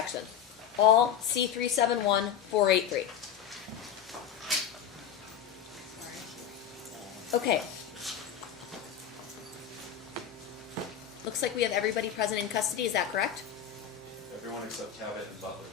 action. All C371483. Okay. Looks like we have everybody present in custody, is that correct? Everyone except Cabot and Butler.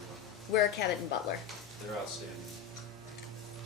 Where are Cabot and Butler? They're outstanding.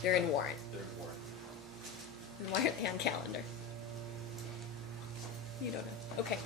They're in warrant. They're in warrant. And why aren't they on calendar? You don't know. Okay.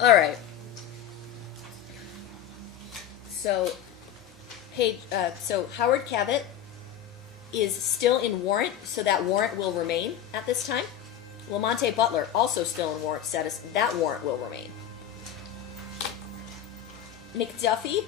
All right. So, so Howard Cabot is still in warrant, so that warrant will remain at this time. Lamonte Butler also still in warrant status. That warrant will remain. McDuffie,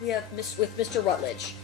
we have with Mr. Rutledge.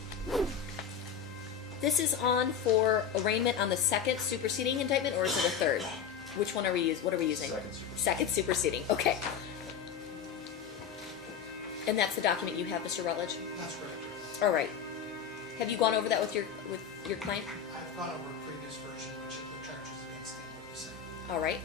This is on for arraignment on the second superseding indictment, or is it a third? Which one are we using? What are we using? Second superseding. Okay. And that's the document you have, Mr. Rutledge? That's correct. All right. Have you gone over that with your client? I've gone over a previous version, which the charges against them were the same. All right.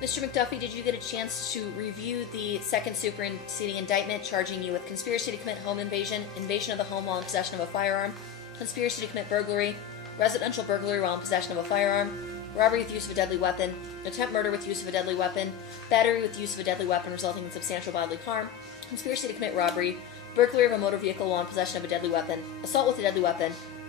Mr. McDuffie, did you get a chance to review the second superseding indictment charging you with conspiracy to commit home invasion, invasion of the home while in possession of a firearm, conspiracy to commit burglary, residential burglary while in possession of a firearm, robbery with use of a deadly weapon, attempt murder with use of a deadly weapon, battery with use of a deadly weapon resulting in substantial bodily harm, conspiracy to commit robbery, burglary of a motor vehicle while in possession of a deadly weapon, assault with a deadly weapon,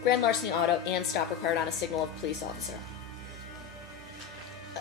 grand larceny auto, and stop required on a signal of a police officer.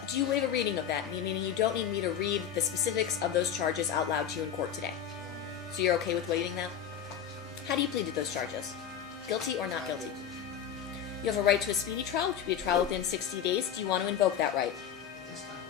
Do you waive a reading of that? Meaning you don't need me to read the specifics of those charges out loud to you in court today. So you're okay with waiving that? How do you plead to those charges? Guilty or not guilty? You have a right to a speedy trial, which would be a trial within 60 days. Do you want to invoke that right? This time.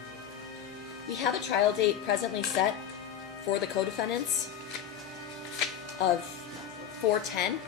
We have a trial date presently set for the co-defendants of 4/10.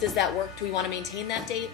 Does that work? Do we want to maintain that date?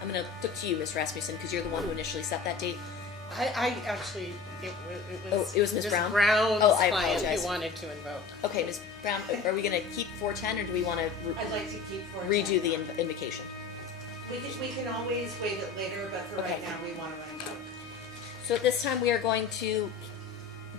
I'm going to look to you, Ms. Rasmussen, because you're the one who initially set that date. I actually, It was Ms. Brown? Brown's Oh, I client apologize. who wanted to invoke. Okay, Ms. Brown, are we going to keep 4/10, or do we want to I'd like to keep 4:10. redo the invocation? We can always waive it later, but for Okay. right now, we want to invoke. So at this time, we are going to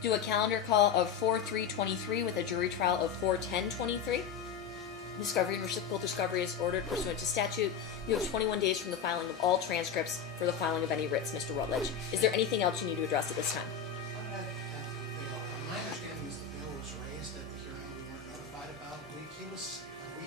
do a calendar call of 4/3/23 with a jury trial of 4/10/23. Discovery and reciprocal discovery is ordered pursuant to statute. You have 21 days from the filing of all transcripts for the filing of any writs, Mr. Rutledge. Is there anything else you need to address at this time? My understanding is the bill was raised at the hearing we weren't notified about. We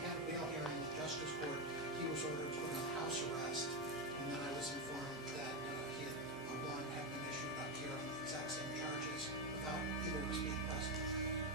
had a bail hearing in the Justice Court. He was ordered to put on house arrest, and then I was informed that a warrant had been issued up here on the exact same charges without either of us being present.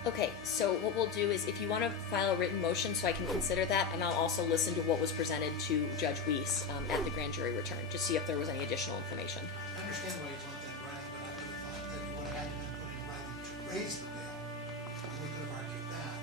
Okay, so what we'll do is if you want to file a written motion so I can consider that, and I'll also listen to what was presented to Judge Weiss at the grand jury return to see if there was any additional information. I understand why you want that in writing, but I would have thought that you would have had to been put in writing to raise the bail. And we could have argued that.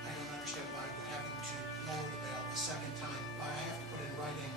I don't understand why we're having to lower the bail a second time. Why I have to put in writing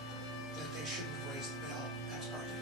that they shouldn't have raised the bail ex parte.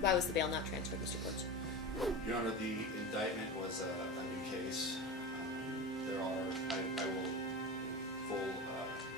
Why was the bail not transferred, Mr. Coates? Your Honor, the indictment was a new case. There are, I will full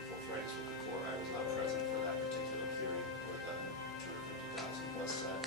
forthright with the court. I was not present for that particular hearing where the 250,000 was set.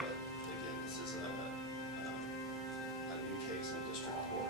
But again, this is a new case in the district court,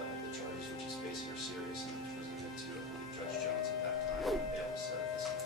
and the charges which he's facing are serious and presented to, I believe, Judge Jones at that time. Bail was set at this time.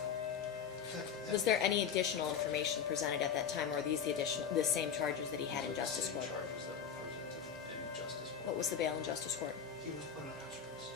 Was there any additional information presented at that time, or are these the same charges that he had in Justice Court? Charges that were presented in Justice Court. What was the bail in Justice Court? He was put on house arrest.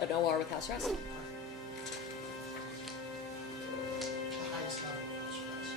An OR with house arrest? The highest level of house arrest.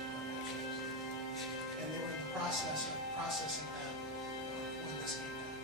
And they were in the process of processing that when this came down.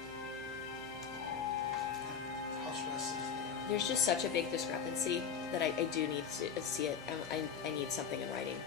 And house arrest is there. There's just such a big discrepancy that I do need to see it. I need something in writing.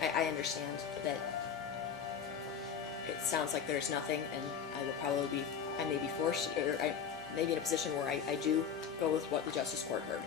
I understand that it sounds like there's nothing, and I may be forced, or I may be in a position where I do go with what the Justice Court heard.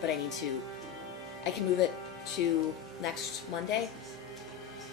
But I can move it to next Monday.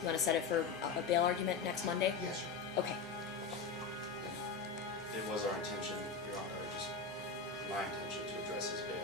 You want to set it for a bail argument next Monday? Yes, sir. Okay. It was our intention, Your Honor, just my intention to address his bail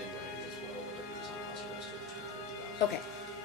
in writing as well, whether he was on house arrest or the 250,000. Okay.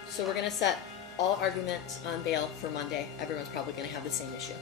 So we're going to set all arguments on bail for Monday. Everyone's probably going to have the same issue.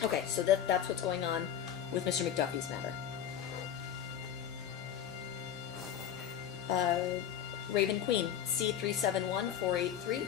Okay, so that's what's going on with Mr. McDuffie's matter. Raven Queen, C371483.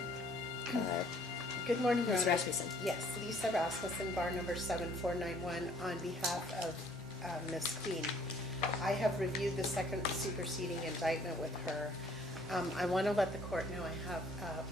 Good morning, Your Ms. Honor. Rasmussen. Yes, Lisa Rasmussen, bar number 7491, on behalf of Ms. Queen. I have reviewed the second superseding indictment with her. I want to let the court know I have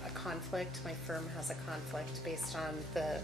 a conflict. My firm has a conflict based on the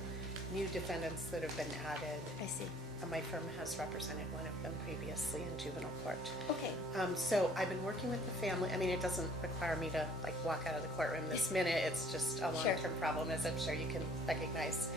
new defendants that have been added. I see. My firm has represented one of them previously in juvenile court. Okay. So I've been working with the family. I mean, it doesn't require me to like walk out of the courtroom this minute. It's just a Sure. long-term problem, as I'm sure you can recognize.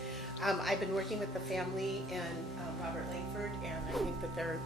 I've been working with the family and Robert Langford, and I think that they're,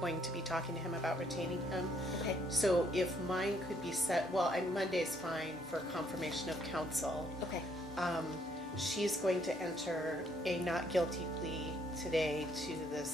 going to be talking to him about retaining him. Okay. So if mine could be set, well, Monday's fine for confirmation of counsel. Okay. She's going to enter a not guilty plea today to the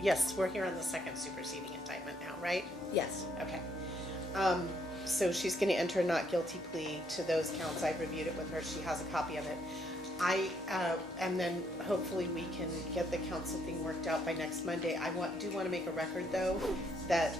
yes, we're here on the second superseding indictment now, right? Yes. Okay. So she's going to enter a not guilty plea to those counts. I've reviewed it with her. She has a copy of it. And then hopefully we can get the counsel thing worked out by next Monday. I do want to make a record though that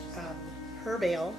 her bail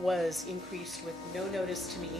was increased with no notice to me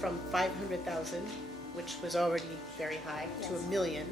from 500,000, which was already very high, to Yes. $1 million.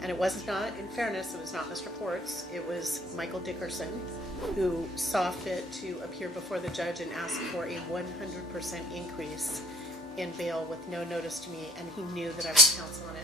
And it was not, in fairness, it was not Mr. Ports, it was Michael Dickerson, who saw fit to appear before the judge and ask for a 100% increase in bail with no notice to me, and he knew that I was counsel on it.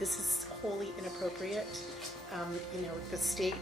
This is wholly inappropriate. The state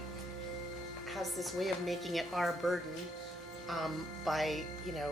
has this way of making it our burden by,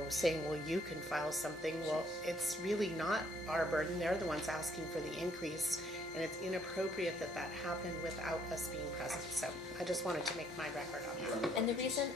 saying, well, you can file something. Well, it's really not our burden. They're the ones asking for the increase, and it's inappropriate that that happened without us being present. So I just wanted to make my record on that. And the reason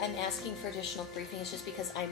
I'm asking for additional briefing is just because I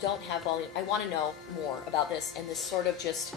don't have volume. I want to know more about this, and this sort of just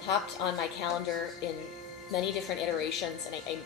popped on my calendar in many different iterations, and I'm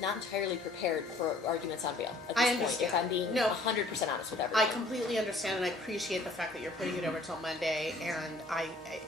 not entirely prepared for arguments on bail at this I point, understand. if I'm being No. 100% honest with I everyone. completely understand, and I appreciate the fact that you're putting it over till Monday, and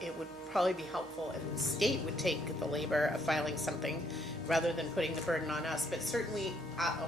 it would probably be helpful if the state would take the labor of filing something rather than putting the burden on us, but certainly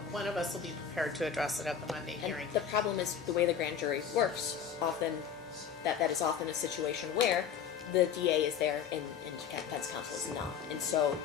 one of us will be prepared to address it at the Monday And hearing. the problem is the way the grand jury works. Often, that is often a situation where the DA is there and defense counsel is not, and so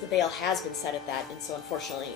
the bail has been set at that, and so unfortunately,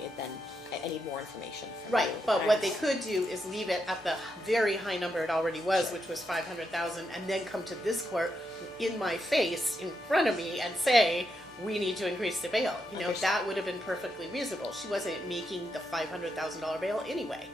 I need more information from Right, you. but And what I'm- they could do is leave it at the very high number it already was, which was 500,000, and then come to this court in my face, in front of me, and say, we need to increase the bail. Understood. That would have been perfectly reasonable. She wasn't making the $500,000 bail anyway.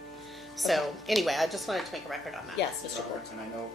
So, anyway, I just wanted to make a record on that. Yes, Mr. Court. And I know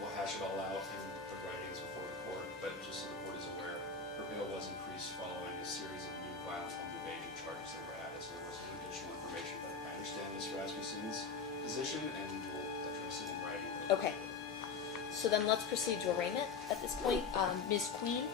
we'll hash it all out in the writings before the court, but just so the court is aware, her bail was increased following a series of new violent home invasion charges that were added, so there was some additional information, but I understand Ms. Rasmussen's position, and we'll address it in writing. Okay. So then let's proceed to arraignment at this point. Ms. Queen,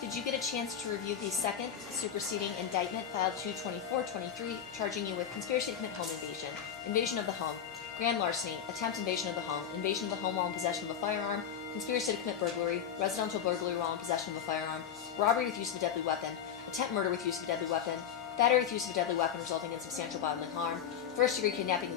did you get a chance to review the second superseding indictment filed 2/24/23, charging you with conspiracy to commit home invasion, invasion of the home, grand larceny, attempt invasion of the home while in possession of a firearm, conspiracy to commit burglary, residential burglary while in possession of a firearm, robbery with use of a deadly weapon, attempt murder with use of a deadly weapon, battery with use of a deadly weapon resulting in substantial bodily harm, first-degree kidnapping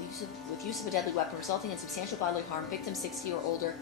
with use of a deadly weapon resulting in substantial bodily harm, victim 60 or older,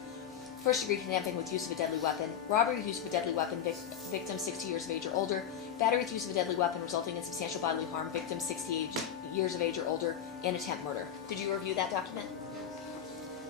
first-degree kidnapping with use of a deadly weapon, robbery with use of a deadly weapon, victim 60 years of age or older, battery with use of a deadly weapon resulting in substantial bodily harm, victim 60 years of age or older, and attempt murder. Did you review that document?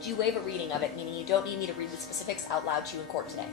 Do you waive a reading of it, meaning you don't need me to read the specifics out loud to you in court today?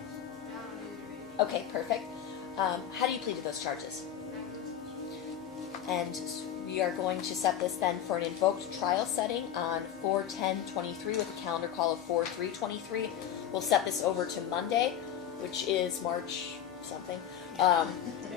Okay, perfect. How do you plead to those charges? And we are going to set this then for an invoked trial setting on 4/10/23 with a calendar call of 4/3/23. We'll set this over to Monday, which is March something,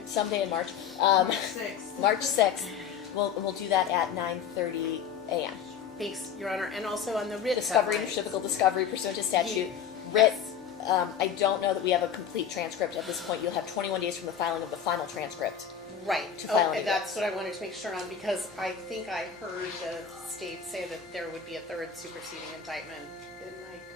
someday in March. March 6th. We'll do that at 9:30 a.m. Thanks, Your Honor, and also on the writ Discovery, deadline. typical discovery pursuant to statute. Writ. I don't know that we have a complete transcript at this point. You'll have 21 days from the filing of the final transcript. Right, to file okay, an that's what I wanted to make sure on, because I think I heard the state say that there would be a third superseding indictment. Am I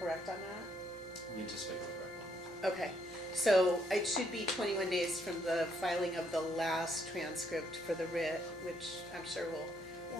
correct on that? We anticipate we're correct. Okay, so it should be 21 days from the filing of the last transcript for the writ, which I'm sure will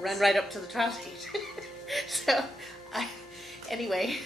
run right up to the trial date. So, anyway,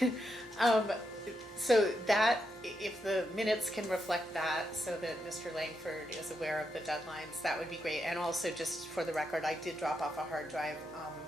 so that, if the minutes can reflect that, so that Mr. Langford is aware of the deadlines, that would be great. And also, just for the record, I did drop off a hard drive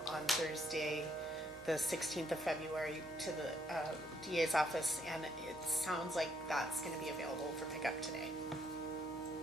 on Thursday, the 16th of February, to the DA's office, and it sounds like that's going to be available for pickup today.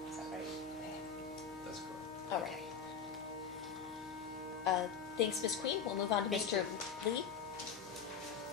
Is that right? That's correct. All right. Thanks, Ms. Queen. We'll move on to Thank Mr. Lee.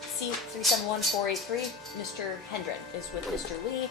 C371483, Mr. Hendren is with Mr. Lee.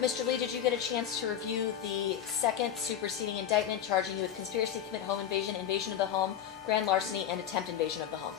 Mr. Lee, did you get a chance to review the second superseding indictment charging you with conspiracy to commit home invasion, invasion of the home, grand larceny, and attempt invasion of the home?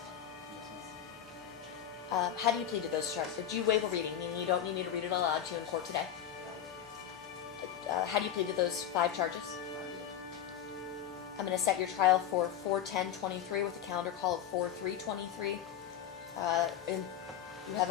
How do you plead to those charges? Do you waive a reading, meaning you don't need me to read it aloud to you in court today? How do you plead to those 5 charges? I'm going to set your trial for 4/10/23 with a calendar call of 4/3/23. And you have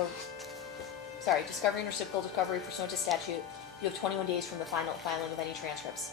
discovery and reciprocal discovery pursuant to statute. You have 21 days from the final filing of any transcripts.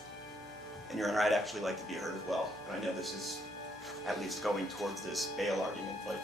And Your Honor, I'd actually like to be heard as well. And I know this is at least going towards this bail argument, but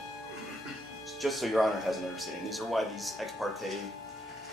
just so Your Honor has an understanding, these are why these ex parte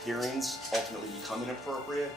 hearings ultimately become inappropriate.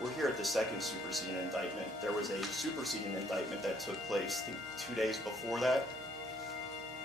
We're here at the second superseding indictment. There was a superseding indictment that took place, I think, 2 days before that.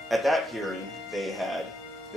At that hearing, the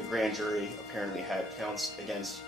grand jury apparently had counts against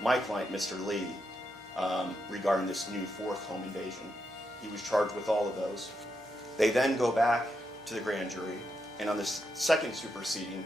my client, Mr. Lee, regarding this new 4th home invasion. He was charged with all of those. They then go back to the grand jury, and on this second superseding,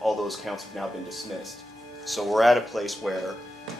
all those counts have now been dismissed. So we're at a place where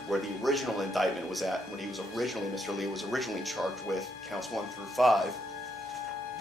the original indictment was at, when Mr. Lee was originally charged with counts 1 through 5.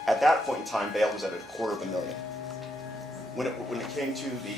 At that point in time, bail was at $250,000. When it came to the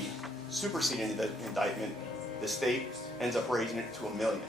superseding indictment, the state ends up raising it to $1 million.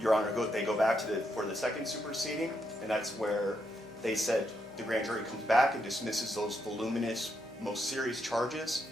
Your Honor, they go back for the second superseding, and that's where they said the grand jury comes back and dismisses those voluminous, most serious charges.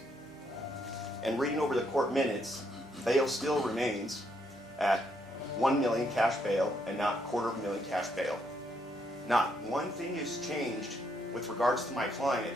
And reading over the court minutes, bail still remains at $1 million cash bail and not $250,000 cash bail. Not one thing has changed with regards to my client,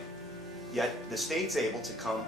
yet the state's able to come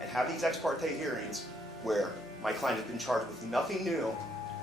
and have these ex parte hearings where my client has been charged with nothing new,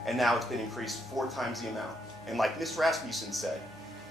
and now it's been increased 4 times the amount. And like Ms. Rasmussen said,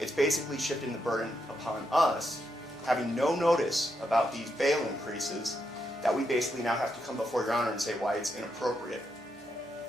it's basically shifting the burden upon us, having no notice about these bail increases, that we basically now have to come before Your Honor and say why it's inappropriate.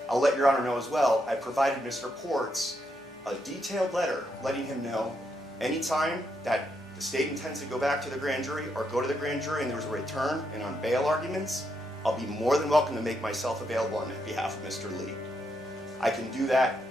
I'll let Your Honor know as well, I provided Mr. Ports a detailed letter letting him know anytime that the state intends to go back to the grand jury or go to the grand jury and there's a return and on bail arguments, I'll be more than welcome to make myself available on behalf of Mr. Lee. I can do that.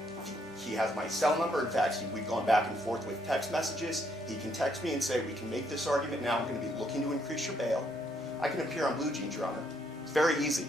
He has my cell number. In fact, we've gone back and forth with text messages. He can text me and say, we can make this argument now. I'm going to be looking to increase your bail. I can appear on Blue Jeans, Your Honor. It's very easy.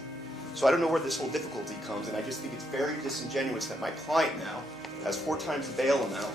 So I don't know where this whole difficulty comes, and I just think it's very disingenuous that my client now has 4 times the bail amount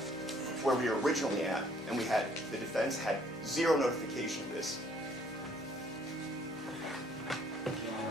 where we were originally at, and the defense had 0 notification of this.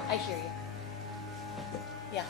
I hear you. Yeah.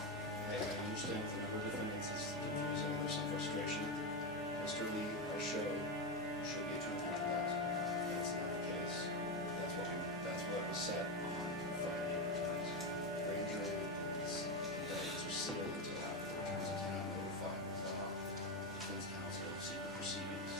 I understand the number of defendants is confusing, there's some frustration. Mr. Lee, I should get $250,000. That's not the case. That's what was set on Friday. Grand jury indictments are sealed until after the counsel cannot notify the defense counsel of secret proceedings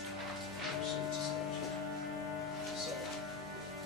pursuant to statute.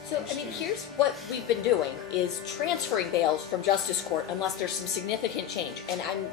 So, I mean, here's what we've been doing, is transferring bails from justice court unless there's some significant change. And I'm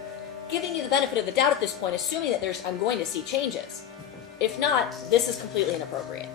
giving you the benefit of the doubt at this point, assuming that I'm going to see changes. If not, this is completely inappropriate.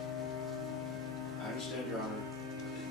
I understand, Your Honor.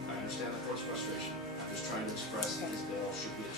I understand the court's frustration. I'm just trying to express that his bail should be at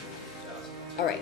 $250,000. All right.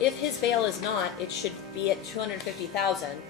If his bail is not, it should be at $250,000.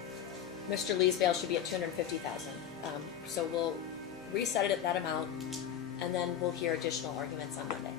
Mr. Lee's bail should be at $250,000. So we'll reset it at that amount, and then we'll hear additional arguments on Monday.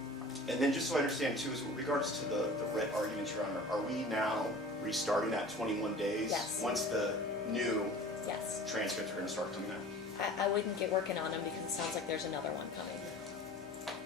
And then just so I understand too, is with regards to the writ arguments, Your Honor, are we now restarting at 21 days? Yes. Once the new Yes. transcripts are going to start coming out? I wouldn't get working on them because it sounds like there's another one coming.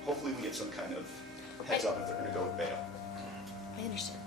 Hopefully we get some kind of heads up if they're gonna go with bail. I understand.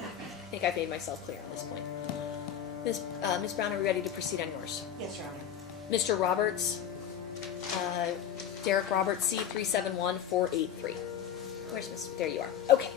I think I've made myself clear on this point. Ms. Brown, are we ready to proceed on yours? Yes, Your Honor. Mr. Roberts, Derek Roberts, C371483. Where's Miss? There you are. Okay.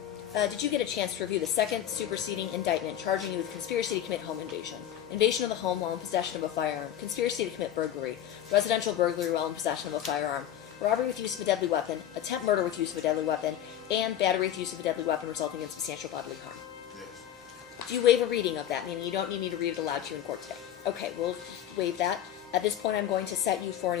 Did you get a chance to review the second superseding indictment charging you with conspiracy to commit home invasion, invasion of the home while in possession of a firearm, conspiracy to commit burglary, residential burglary while in possession of a firearm, robbery with use of a deadly weapon, attempt murder with use of a deadly weapon, and battery with use of a deadly weapon resulting in substantial bodily harm? Yes. Do you waive a reading of that? Meaning you don't need me to read it aloud to you in court today. Okay, we'll waive that. At this point, I'm going to set you for an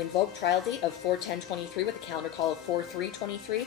invoked trial date of 4/10/23 with a calendar call of 4/3/23.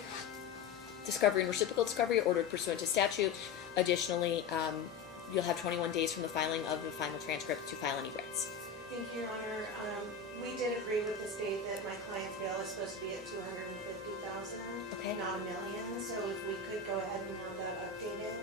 Discovery and reciprocal discovery ordered pursuant to statute. Additionally, you'll have 21 days from the filing of the final transcript to file any writs. Thank you, Your Honor. We did agree with the state that my client's bail is supposed to be at $250,000, Okay. not $1 million. So if we could go ahead and have that updated.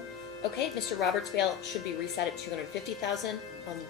Okay, Mr. Roberts' bail should be reset at $250,000.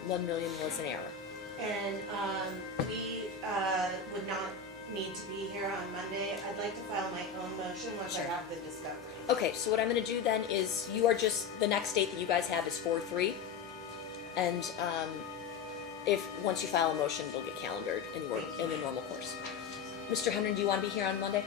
$1 million was an error. And we would not need to be here on Monday. I'd like to file my own motion once I Sure. have the discovery. Okay, so what I'm going to do then is you are just, the next date that you guys have is 4/3. And if once you file a motion, it'll get calendared in the normal course. Mr. Hendren, do you want to be here on Monday?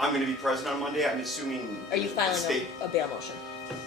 I'm gonna be present on Monday, I'm assuming. Are you the filing state- a bail motion?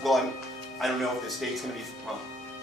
Well, I don't know if the state's gonna be,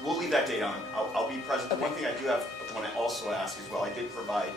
we'll leave that date on. I'll be present. The one Okay. thing I do have, want to also ask as well, I did provide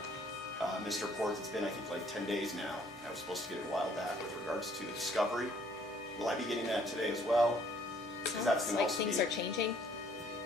Mr. Porth, it's been, I think, like 10 days now. I was supposed to get it a while back with regards to the discovery. Will I be getting that today as well? Because that's Sounds gonna like also things be. are changing,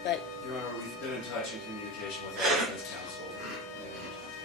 but Your Honor, we've been in touch and communication with our defense counsel and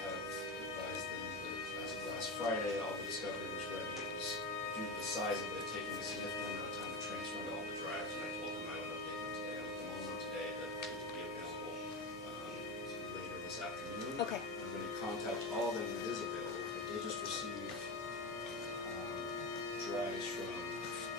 have advised them that as of last Friday, all the discovery was ready. It was due to the size of it taking a significant amount of time to transfer into all the drives, and I told them I would update them today. I'll let them all know today that it will be available later this afternoon. okay. I'm going to contact all of them that is available. I did just receive drives from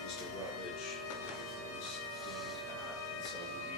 Mr. Rutledge, who's doing that, and so we'll be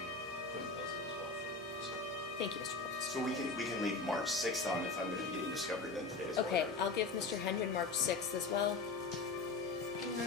putting those in as well for so. Thank you, Mr. Ports. So we can leave March 6th on if I'm gonna be getting discovery then today as well. Okay, I'll give Mr. Hendren March 6th as well.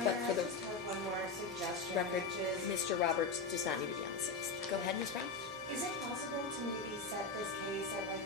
But for the I just have one more suggestion, Record, which is, Mr. Roberts does not need to be on the 6th. Go ahead, Ms. Brown. is it possible to maybe set this case at like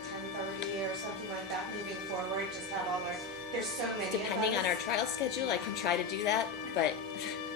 10:30 or something like that moving forward? Just have all our, there's so many of Depending on us. our trial schedule, I can try to do that, but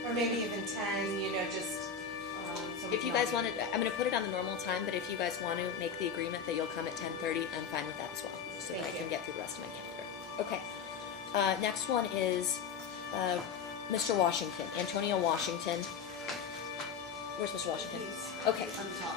Or maybe even 10, just. So we if you can guys all- want to, I'm going to put it on the normal time, but if you guys want to make the agreement that you'll come at 10:30, I'm fine with that as well, so that I Thank can you. get through the rest of my calendar. Okay. Next one is Mr. Washington, Antonio Washington. Where's Mr. Washington? He's Okay. on top.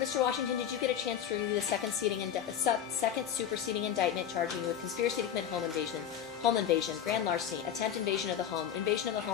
Mr. Washington, did you get a chance to review the second superseding indictment charging you with conspiracy to commit home invasion, grand larceny, attempt invasion of the home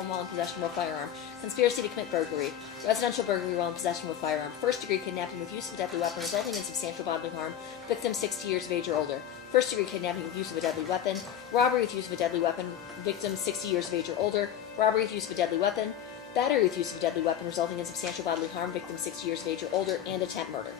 while in possession of a firearm, conspiracy to commit burglary, residential burglary while in possession of a firearm, first-degree kidnapping with use of a deadly weapon resulting in substantial bodily harm, victim 60 years of age or older, first-degree kidnapping with use of a deadly weapon, robbery with use of a deadly weapon, victim 60 years of age or older, robbery with use of a deadly weapon, battery with use of a deadly weapon resulting in substantial bodily harm, victim 60 years of age or older, and attempt murder.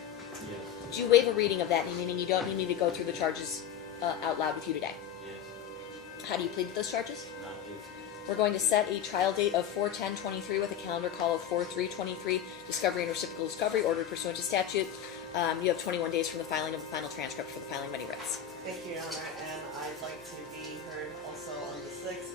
Yes, Do you waive a reading of that, meaning you don't need me to go through the charges out loud with you today? yes, How do you plead with those charges? not guilty. We're going to set a trial date of 4/10/23 with a calendar call of 4/3/23, discovery and reciprocal discovery ordered pursuant to statute. You have 21 days from the filing of the final transcript for the filing of any writs. Thank you, Your Honor, and I'd like to be heard also on the 6th,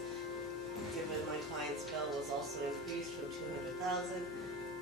given my client's bail was also increased from 200,000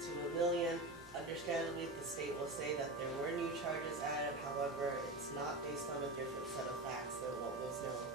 to $1 million. Understandably, the state will say that there were new charges added, however, it's not based on a different set of facts than what was known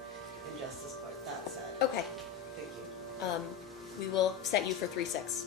in justice court. That said, Okay, thank you. we will set you for 3/6.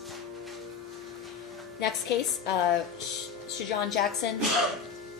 Next case, Shajon Jackson.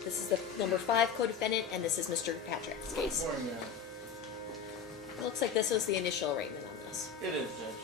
This is the number 5 co-defendant, and this is Mr. Patrick's case. It looks like this was the initial arraignment on this. It is, Judge.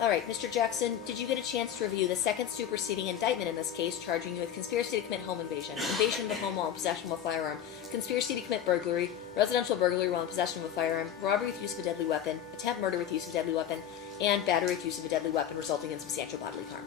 All right, Mr. Jackson, did you get a chance to review the second superseding indictment in this case, charging you with conspiracy to commit home invasion of the home while in possession of a firearm, conspiracy to commit burglary, residential burglary while in possession of a firearm, robbery with use of a deadly weapon, attempt murder with use of a deadly weapon, and battery with use of a deadly weapon resulting in substantial bodily harm?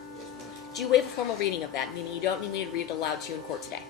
Do you waive a formal reading of that, meaning you don't need me to read it aloud to you in court today?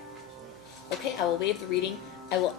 Okay, I will waive the reading. I will,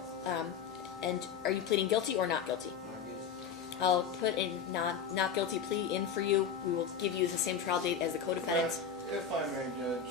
and are you pleading guilty or not guilty? Not guilty. I'll put a not guilty plea in for you. We will give you the same trial date as the co-defendants. If I may, Judge,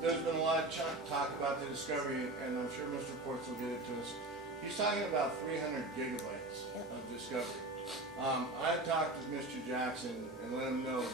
there's been a lot of talk about the discovery, and I'm sure Mr. Ports will get it to us. He's talking about 300 gigabytes of discovery. I talked with Mr. Jackson and let him know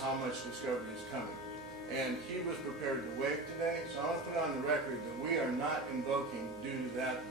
how much discovery is coming. And he was prepared to waive today, so I want to put on the record that we are not invoking due to that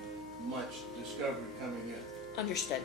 much discovery coming in. Understood.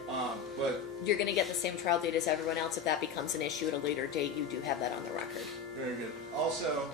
But You're going to get the same trial date as everyone else. If that becomes an issue at a later date, you do have that on the record. very good. Also,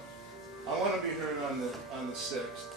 I want to be heard on the 6th.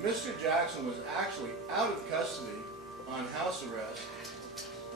Mr. Jackson was actually out of custody on house arrest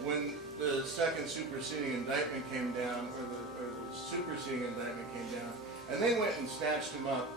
when the second superseding indictment came down, or the superseding indictment came down, and they went and snatched him up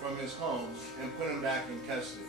from his home and put him back in custody.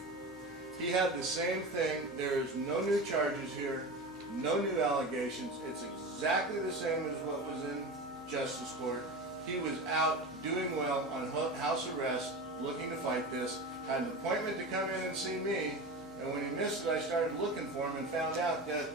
He had the same thing. There is no new charges here, no new allegations. It's exactly the same as what was in Justice Court. He was out doing well on house arrest, looking to fight this, had an appointment to come in and see me, and when he missed it, I started looking for him and found out that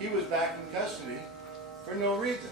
he was back in custody for no reason.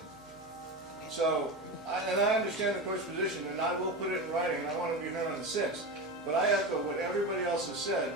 So, and I understand the court's position, and I will put it in writing, and I want to be heard on the 6th, but I echo what everybody else has said.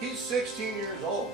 He's 16 years old.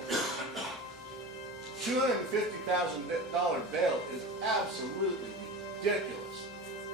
$250,000 bail is absolutely ridiculous.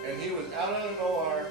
And he was out on an OR,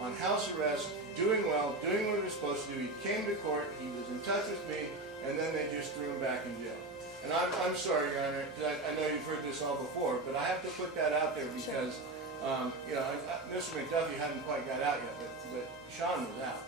on house arrest, doing well, doing what he was supposed to do. He came to court, he was in touch with me, and then they just threw him back in jail. And I'm sorry, Your Honor, because I know you've heard this all before, but I have to put that out there because, Mr. McDuffie hadn't quite got out yet, but Sean was out.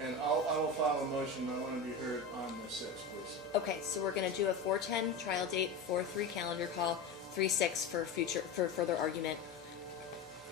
And I will file a motion. I want to be heard on the 6th, please. Okay, so we're going to do a 4:10 trial date, 4:3 calendar call, 3:6 for further argument.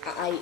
I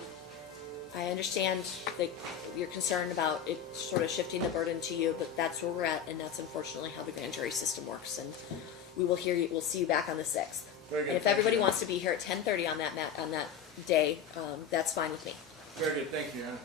understand that you're concerned about it sort of shifting the burden to you, but that's where we're at, and that's unfortunately how the grand jury system works. And we will hear you. We'll see you back on the 6th. Very good. And if Thank everybody you. wants to be here at 10:30 on that day, that's fine with me. Very good. Thank you, Your Honor.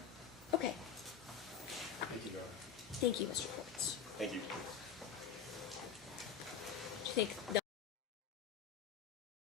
Okay. Thank you, Your Honor. Thank you, Mr. Ports. Thank you. Do you think?